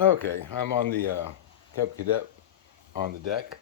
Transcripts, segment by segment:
Okay, I'm on the cadet on the deck.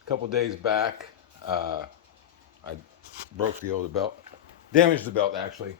A couple days back, I broke the old belt, damaged the belt actually.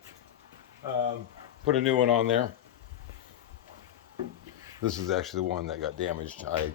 Put a new one on there. This is actually the one that got damaged. I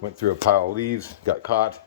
went through a pile of leaves, got caught,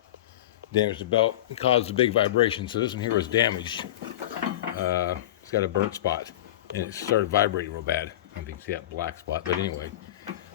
damaged the belt, caused a big vibration. So this one here was damaged. It's got a burnt spot, and it started vibrating real bad. I don't think you see that black spot, but anyway.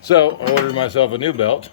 So I ordered myself a new belt.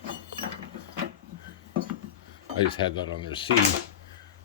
I just had that on there to see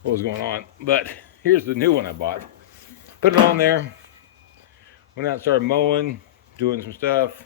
what was going on. But here's the new one I bought. Put it on there. Went out and started mowing, doing some stuff.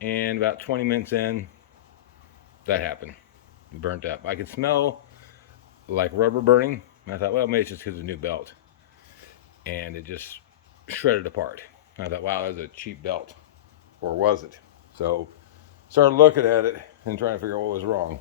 And about 20 minutes in, that happened. It burnt up. I could smell like rubber burning. And I thought, well, maybe it's just because of the new belt. And it just shredded apart. And I thought, wow, that's a cheap belt. Or was it? So started looking at it and trying to figure out what was wrong.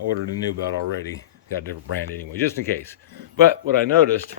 Ordered a new belt already. Got a different brand anyway, just in case. But what I noticed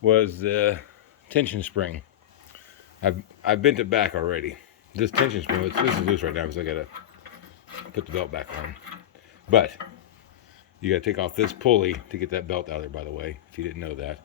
was the tension spring. I've bent it back already. This tension spring, this is loose right now because I gotta put the belt back on. But you gotta take off this pulley to get that belt out of there, by the way, if you didn't know that.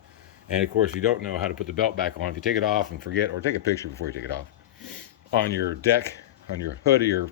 And of course, you don't know how to put the belt back on. If you take it off and forget, or take a picture before you take it off, on your deck, on your hood of your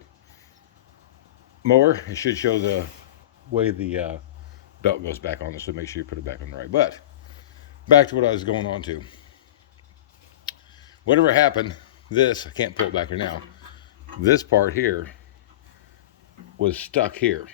mower, it should show the way the belt goes back on, so make sure you put it back on the right. But back to what I was going on to. Whatever happened, this, I can't pull it back here now, this part here was stuck here.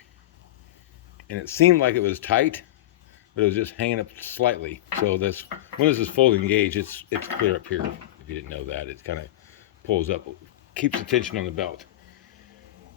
And it seemed like it was tight, but it was just hanging up slightly. So this, when this is fully engaged, it's clear up here. If you didn't know that, it kind of pulls up, keeps the tension on the belt.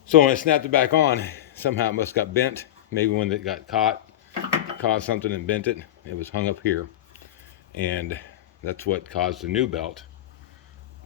So when I snapped it back on, somehow it must have got bent. Maybe when it got caught, caused something and bent it. It was hung up here. And that's what caused the new belt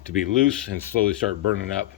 to be loose and slowly start burning up.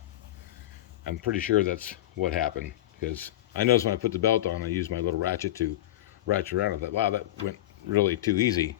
I'm pretty sure that's what happened, because I noticed when I put the belt on, I used my little ratchet to ratchet around. I thought, wow, that went really too easy.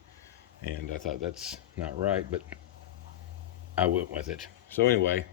And I thought, that's not right, but I went with it. So anyway,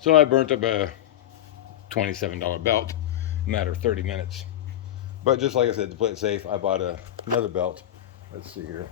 so I burnt up a $27 belt in a matter of 30 minutes. But just like I said, to play it safe, I bought another belt. Let's see here.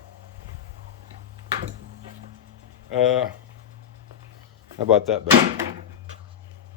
I bought that belt.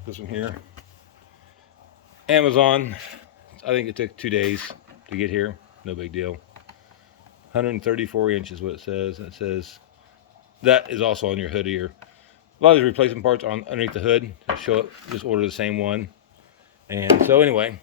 This one here. Amazon. I think it took 2 days to get here. No big deal. 134 inches, what it says. And it says that is also on your hood here. A lot of these replacement parts on underneath the hood. Show it. Just order the same one. And so anyway,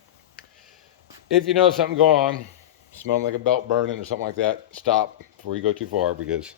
if you know something going on, smelling like a belt burning or something like that, stop before you go too far, because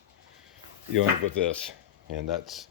you'll end up with this. And that's,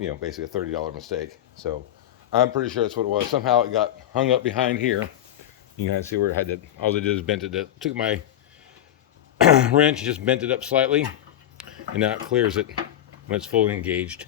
you know, basically a $30 mistake. So I'm pretty sure that's what it was. Somehow it got hung up behind here. You can kind of see where it had to, all they did is bent it. Took my wrench, just bent it up slightly, and now it clears it when it's fully engaged.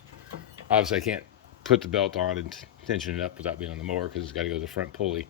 Obviously I can't put the belt on and tension it up without being on the mower, because it's got to go to the front pulley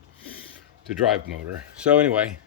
to drive the motor. So anyway,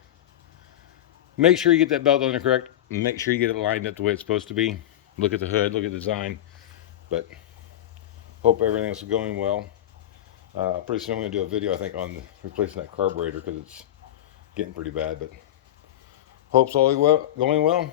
make sure you get that belt on there correct. Make sure you get it lined up the way it's supposed to be. Look at the hood, look at the design. But hope everything else is going well. Pretty soon I'm going to do a video, I think, on replacing that carburetor, because it's getting pretty bad. But hope's all going well.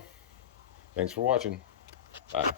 Thanks for watching. Bye.